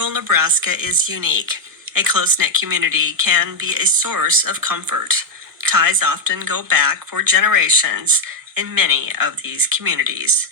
Rural Nebraska is unique. A close-knit community can be a source of comfort. Ties often go back for generations in many of these communities.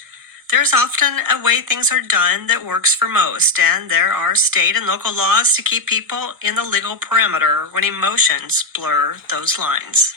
There's often a way things are done that works for most, and there are state and local laws to keep people in the legal perimeter when emotions blur those lines.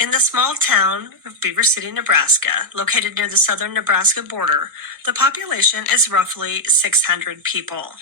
In the small town of Beaver City, Nebraska, located near the southern Nebraska border, the population is roughly 600 people.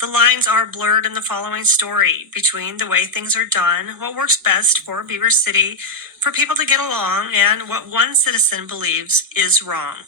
The lines are blurred in the following story between the way things are done, what works best for Beaver City for people to get along, and what one citizen believes is wrong.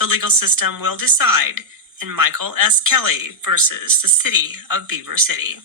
The legal system will decide in Michael S. Kelly versus the City of Beaver City.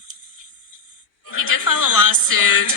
He did file a lawsuit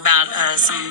about some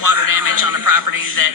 water damage on a property that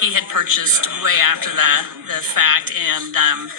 he had purchased way after the fact, and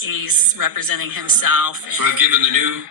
he's representing himself. So I've given the new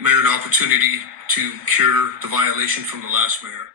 mayor an opportunity to cure the violation from the last mayor.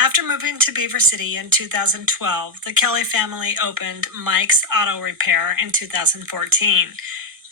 After moving to Beaver City in 2012, the Kelly family opened Mike's Auto Repair in 2014.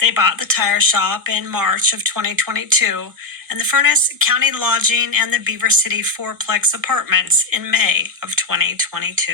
They bought the tire shop in March of 2022 and the Furnace County Lodging and the Beaver City fourplex apartments in May of 2022.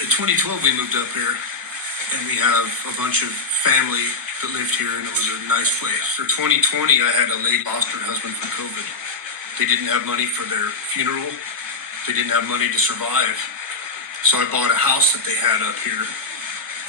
In 2012, we moved up here, and we have a bunch of family that lived here, and it was a nice place. For 2020, I had a late foster husband from COVID. They didn't have money for their funeral. They didn't have money to survive. So I bought a house that they had up here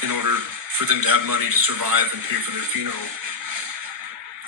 in order for them to have money to survive and pay for their funeral.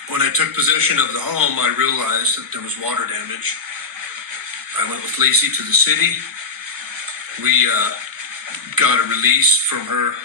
When I took possession of the home, I realized that there was water damage. I went with Lacey to the city. We got a release from her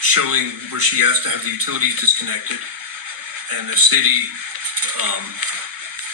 showing where she asked to have the utilities disconnected, and the city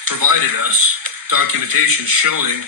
provided us documentation showing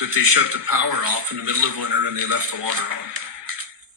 that they shut the power off in the middle of winter and they left the water on.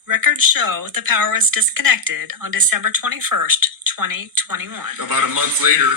Records show the power was disconnected on December 21st, 2021. About a month later,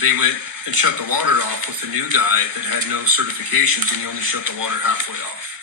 they went and shut the water off with a new guy that had no certifications, and he only shut the water halfway off.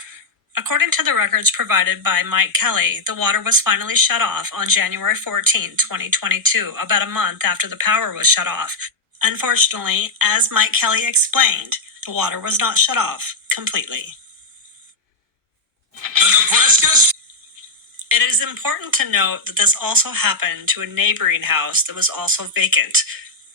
According to the records provided by Mike Kelly, the water was finally shut off on January 14, 2022, about a month after the power was shut off. Unfortunately, as Mike Kelly explained, the water was not shut off completely. The Nebraska. It is important to note that this also happened to a neighboring house that was also vacant.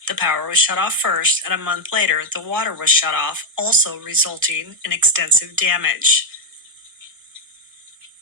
The power was shut off first, and a month later, the water was shut off, also resulting in extensive damage.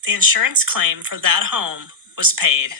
The insurance claim for that home was paid.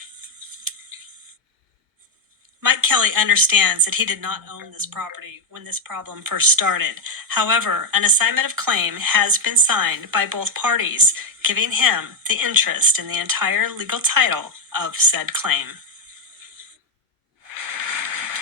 Mike Kelly understands that he did not own this property when this problem first started. However, an assignment of claim has been signed by both parties, giving him the interest in the entire legal title of said claim.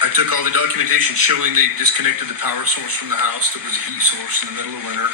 I took all the documentation showing they disconnected the power source from the house that was a heat source in the middle of winter.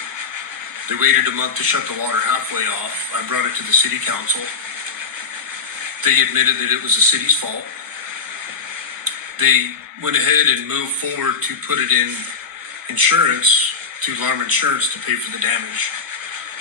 They waited a month to shut the water halfway off. I brought it to the city council. They admitted that it was the city's fault. They went ahead and moved forward to put it in insurance, to alarm insurance to pay for the damage.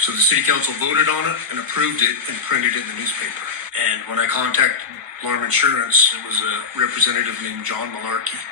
So the city council voted on it and approved it and printed it in the newspaper. And when I contacted alarm insurance, it was a representative named John Malarkey.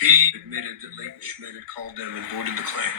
He admitted that Leighton Schmidt had called them and voided the claim.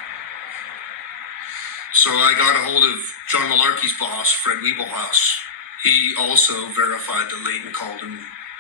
So I got a hold of John Malarkey's boss, Fred Wiebelhaus. He also verified that Leighton called and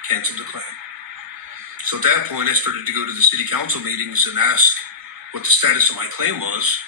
canceled the claim. So at that point, I started to go to the city council meetings and ask what the status of my claim was.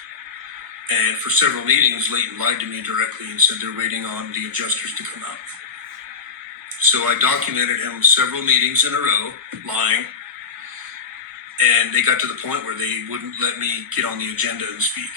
And for several meetings, Leighton lied to me directly and said they're waiting on the adjusters to come out. So I documented him several meetings in a row, lying. And they got to the point where they wouldn't let me get on the agenda and speak.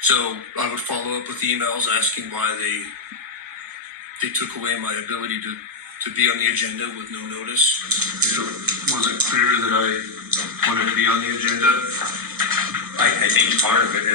So I would follow up with emails asking why they took away my ability to be on the agenda with no notice. Was it clear that I wanted to be on the agenda? I think part of it,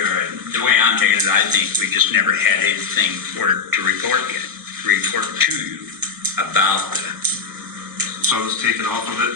the way I'm taking it, I think we just never had anything to report to you about that. So I was taken off of it?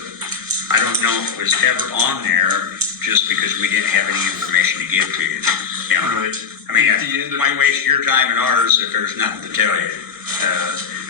I don't know if it was ever on there just because we didn't have any information to give to you. You know? Right. I mean, why waste your time and ours if there's nothing to tell you?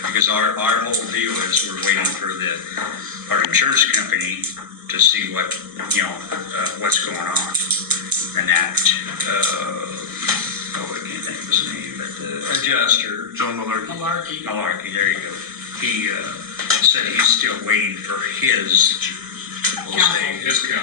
because our whole deal is we're waiting for our insurance company to see what, what's going on. And that, I can't think of his name, but the adjuster, John Malarkey. Malarkey, there you go. He said he's still waiting for his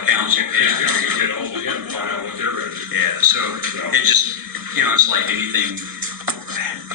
council. To get ahold of him and find out what they're ready. Yeah, so it just, it's like anything,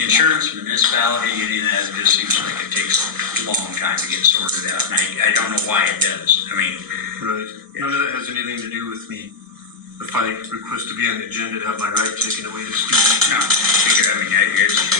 insurance, municipality, any of that, it just seems like it takes a long time to get sorted out. And I don't know why it does. I mean, Right. None of that has anything to do with me. If I request to be on the agenda to have my right taken away to speak. no,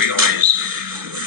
we always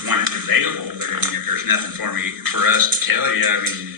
want it available, but I mean, if there's nothing for us to tell you, I mean,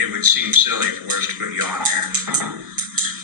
it would seem silly for us to put you on there.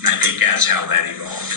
And I think that's how that evolved.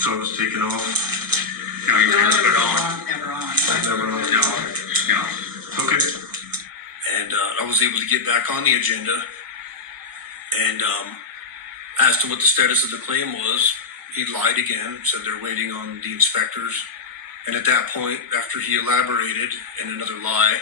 So I was taken off. No, you were never put on. Never on. Never on. No. Okay. And I was able to get back on the agenda and asked him what the status of the claim was. He lied again, said they're waiting on the inspectors. And at that point, after he elaborated in another lie,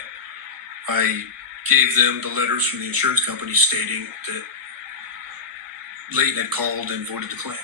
I gave them the letters from the insurance company stating that Leighton had called and voided the claim.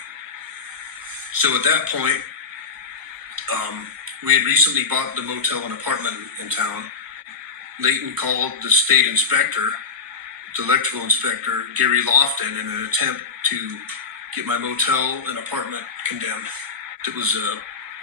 So at that point, we had recently bought the motel and apartment in town. Leighton called the state inspector, the electrical inspector, Gary Lofton, in an attempt to get my motel and apartment condemned. It was a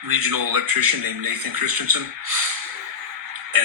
regional electrician named Nathan Christensen.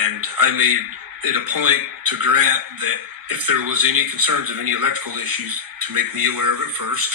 And I made it a point to Grant that if there was any concerns of any electrical issues, to make me aware of it first.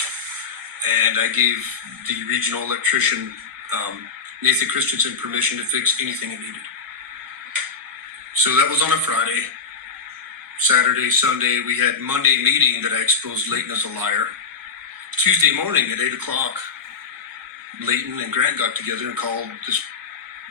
And I gave the regional electrician, Nathan Christensen, permission to fix anything it needed. So that was on a Friday. Saturday, Sunday, we had Monday meeting that I exposed Leighton as a liar. Tuesday morning at 8 o'clock, Leighton and Grant got together and called this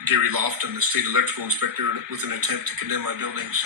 Gary Lofton, the state electrical inspector, with an attempt to condemn my buildings.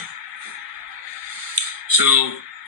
So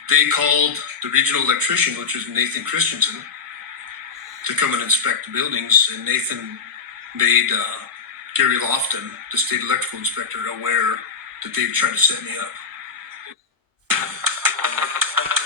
they called the regional electrician, which was Nathan Christensen, to come and inspect the buildings, and Nathan made Gary Lofton, the state electrical inspector, aware that they'd tried to set me up.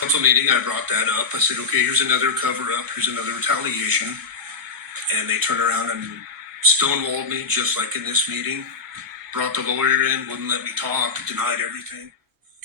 Council meeting, I brought that up. I said, okay, here's another cover up, here's another retaliation. And they turned around and stonewalled me, just like in this meeting. Brought the lawyer in, wouldn't let me talk, denied everything.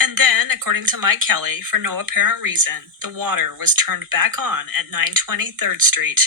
And then, according to Mike Kelly, for no apparent reason, the water was turned back on at 920 3rd Street,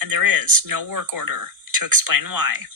and there is no work order to explain why.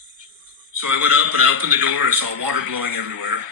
So I went up and I opened the door, I saw water blowing everywhere.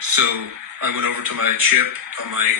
So I went over to my chip on my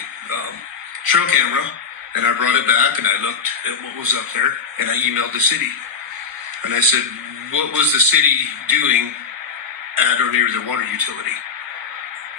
trail camera, and I brought it back and I looked at what was up there, and I emailed the city. And I said, what was the city doing at or near the water utility?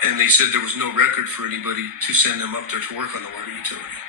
And they said there was no record for anybody to send them up there to work on the water utility.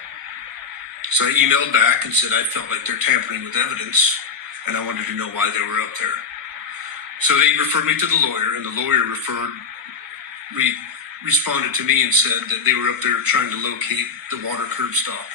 So I emailed back and said I felt like they're tampering with evidence, and I wanted to know why they were up there. So they referred me to the lawyer, and the lawyer responded to me and said that they were up there trying to locate the water curb stop.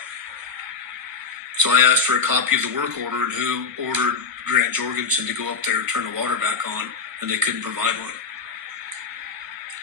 So I asked for a copy of the work order and who ordered Grant Jorgensen to go up there and turn the water back on, and they couldn't provide one.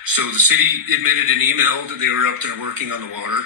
So the city admitted in email that they were up there working on the water.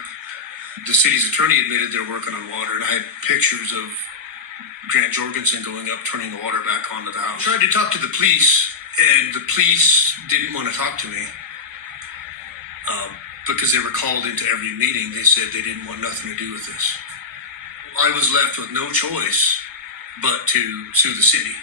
The city's attorney admitted they're working on water, and I had pictures of Grant Jorgensen going up, turning the water back onto the house. I tried to talk to the police, and the police didn't want to talk to me because they were called into every meeting. They said they didn't want nothing to do with this. I was left with no choice but to sue the city.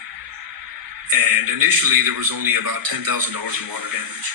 And initially, there was only about $10,000 in water damage.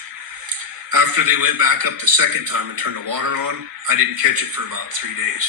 After they went back up the second time and turned the water on, I didn't catch it for about 3 days.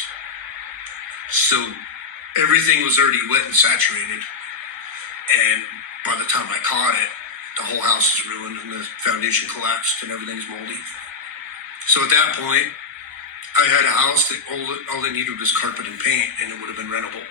So everything was already wet and saturated. And by the time I caught it, the whole house is ruined and the foundation collapsed and everything's moldy. So at that point, I had a house that all they needed was carpet and paint, and it would have been rentable.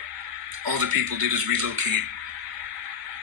All the people did is relocate,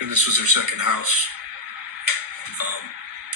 and this was their second house.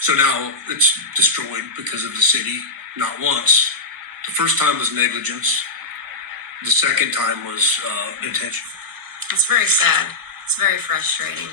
So now it's destroyed because of the city, not once. The first time was negligence. The second time was intentional. It's very sad. It's very frustrating.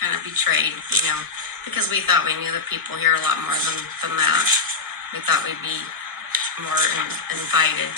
Kind of betrayed, Because we thought we knew the people here a lot more than that. We thought we'd be more invited,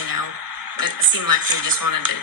you know. It seemed like they just wanted to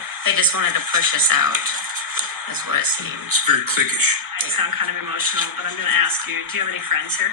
push us out, is what it seemed. It's very cliquish. I sound kind of emotional, but I'm going to ask you, do you have any friends here?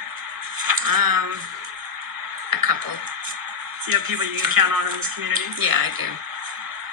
A couple. Do you have people you can count on in this community? Yeah, I do.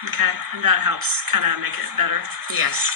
Okay, and that helps kind of make it better. Yes.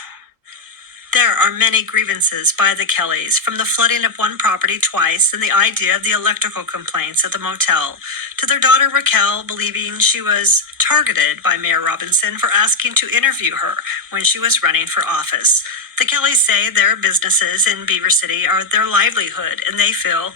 There are many grievances by the Kellys, from the flooding of one property twice and the idea of the electrical complaints at the motel, to their daughter Raquel believing she was targeted by Mayor Robinson for asking to interview her when she was running for office. The Kellys say their businesses in Beaver City are their livelihood, and they feel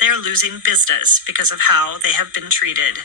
they are losing business because of how they have been treated.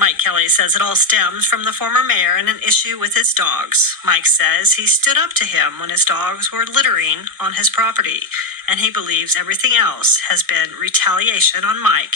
Mike Kelly says it all stems from the former mayor and an issue with his dogs. Mike says he stood up to him when his dogs were littering on his property, and he believes everything else has been retaliation on Mike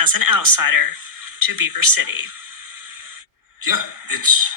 as an outsider to Beaver City. Yeah, it's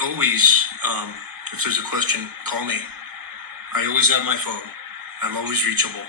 always, if there's a question, call me. I always have my phone. I'm always reachable.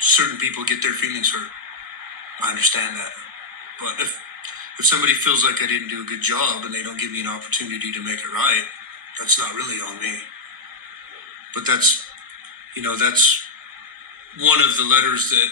Certain people get their feelings hurt. I understand that. But if somebody feels like I didn't do a good job and they don't give me an opportunity to make it right, that's not really on me. But that's one of the letters that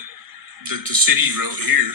the city wrote here.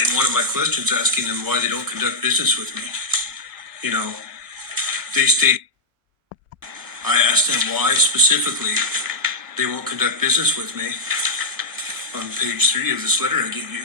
And one of my questions asking them why they don't conduct business with me. They state, I asked them why specifically they won't conduct business with me on page 3 of this letter I gave you.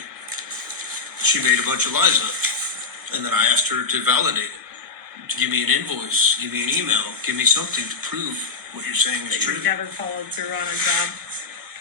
She made a bunch of lies up. And then I asked her to validate it, to give me an invoice, give me an email, give me something to prove what you're saying is true. You never followed through on a job.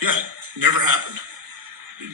Yeah, never happened.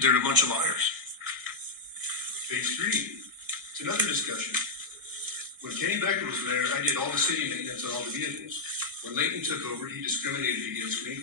They're a bunch of liars. Page 3, it's another discussion. When Kenny Becker was mayor, I did all the city maintenance on all the vehicles. When Leighton took over, he discriminated against me,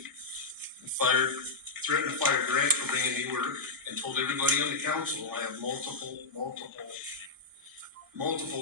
threatened to fire Grant for bringing me work, and told everybody on the council I have multiple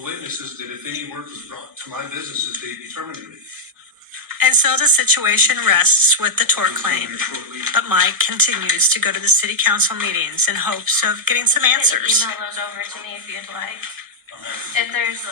witnesses that if any work was brought to my businesses, they'd be terminated. And so the situation rests with the tort claim. But Mike continues to go to the city council meetings in hopes of getting some answers. Email those over to me if you'd like. If there's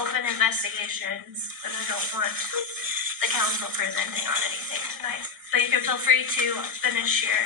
open investigations, then I don't want the council presenting on anything tonight. But you can feel free to finish your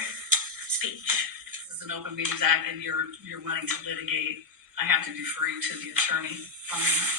speech. This is an Open Meetings Act, and you're wanting to litigate. I have to defer you to the attorney on that.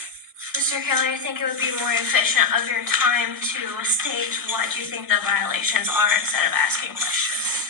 Mr. Kelly, I think it would be more efficient of your time to state what you think the violations are instead of asking questions.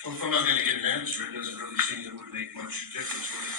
Well, if I'm not going to get an answer, it doesn't really seem that would make much difference, would it?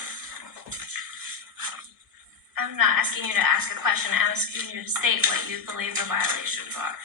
I'm not asking you to ask a question, I'm asking you to state what you believe the violations are.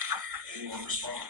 They won't respond.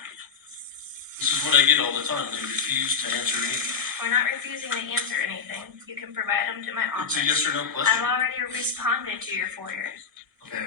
This is what I get all the time. They refuse to answer anything. We're not refusing to answer anything. You can provide them to my It's office. a yes or no question. I've already responded to your FOIAs. Okay.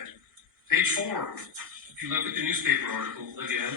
Page 4. If you look at the newspaper article again,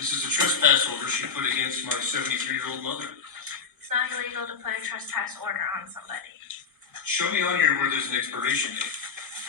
this is a trespass order she put against my 73-year-old mother. It's not illegal to put a trespass order on somebody. Show me on here where there's an expiration date,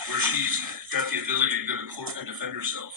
where she's got the ability to go to court and defend herself.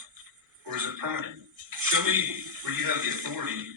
Or is it permanent? Show me where you have the authority.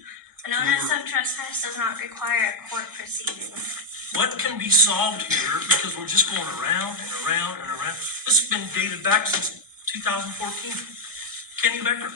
A notice of trespass does not require a court proceeding. What can be solved here, because we're just going around and around and around. This has been dated back since 2014. Kenny Becker.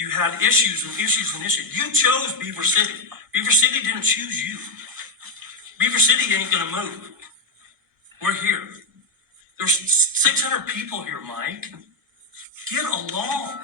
You had issues and issues and issues. You chose Beaver City. Beaver City didn't choose you. Beaver City ain't gonna move. We're here. There's 600 people here, Mike. Get along.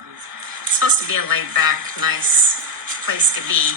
It's supposed to be a laid-back, nice place to be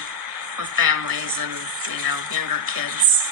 with families and, younger kids.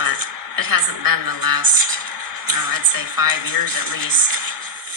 But it hasn't been the last, I'd say 5 years at least.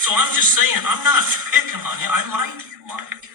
So I'm just saying, I'm not picking on you. I like you, Mike.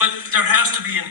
But there has to be an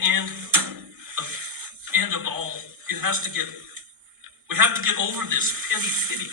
end of all. We have to get over this pity.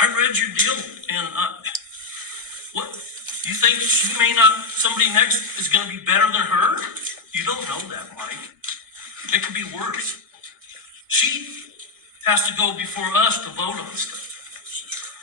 I read your deal, and what you think somebody next is going to be better than her? You don't know that, Mike. It could be worse. She has to go before us to vote on stuff.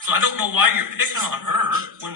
So I don't know why you're picking on her when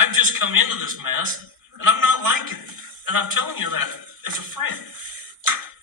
I've just come into this mess and I'm not liking it. And I'm telling you that as a friend.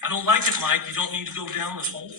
I don't like it, Mike. You don't need to go down this hole.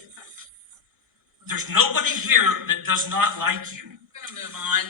There's nobody here that does not like you. We're gonna move on,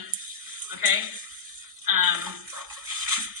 okay?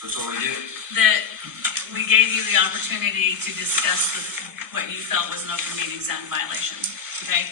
That's all I get. That we gave you the opportunity to discuss what you felt was an open meetings act violation, okay?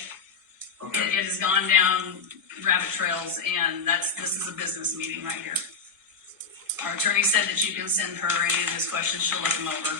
It has gone down rabbit trails, and this is a business meeting right here. Our attorney said that you can send her any of his questions, she'll look them over,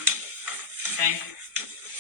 okay?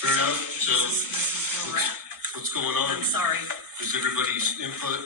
Fair enough. So This is where we're at. what's going on? I'm sorry. Is everybody's input?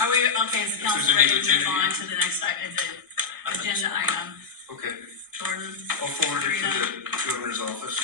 Are we, okay, is the council there's any ready to move on legitimate- to the next, the agenda item? Okay. Jordan? I'll forward it to the governor's office.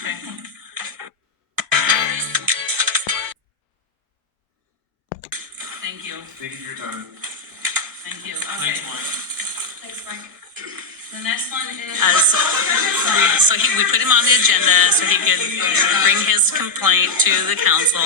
Okay. Thank you, Thank you for your time. thank you, okay. Thanks, Mike. Thanks, Mike. The next one is. We put him on the agenda so he could bring his complaint to the council,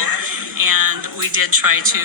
and we did try to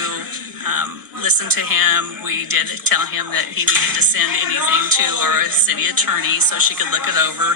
listen to him. We did tell him that he needed to send anything to our city attorney so she could look it over,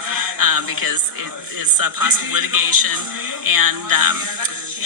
because it is a possible litigation, and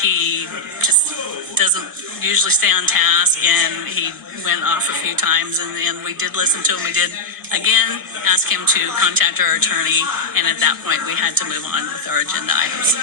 he just doesn't usually stay on task, and he went off a few times, and we did listen to him. We did, again, ask him to contact our attorney, and at that point, we had to move on with our agenda items.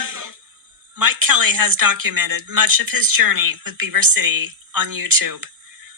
Mike Kelly has documented much of his journey with Beaver City on YouTube.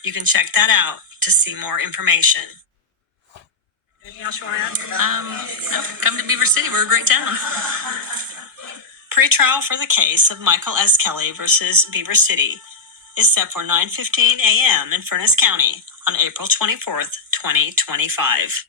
You can check that out to see more information. Anything else you want to add? No, come to Beaver City. We're a great town. Pre-trial for the case of Michael S. Kelly versus Beaver City is set for 9:15 a.m. in Furnace County on April 24th, 2025.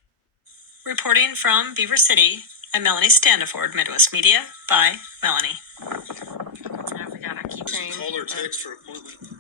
Reporting from Beaver City, I'm Melanie Standiford, Midwest Media, by Melanie. I forgot I keep saying. Call or text for appointment.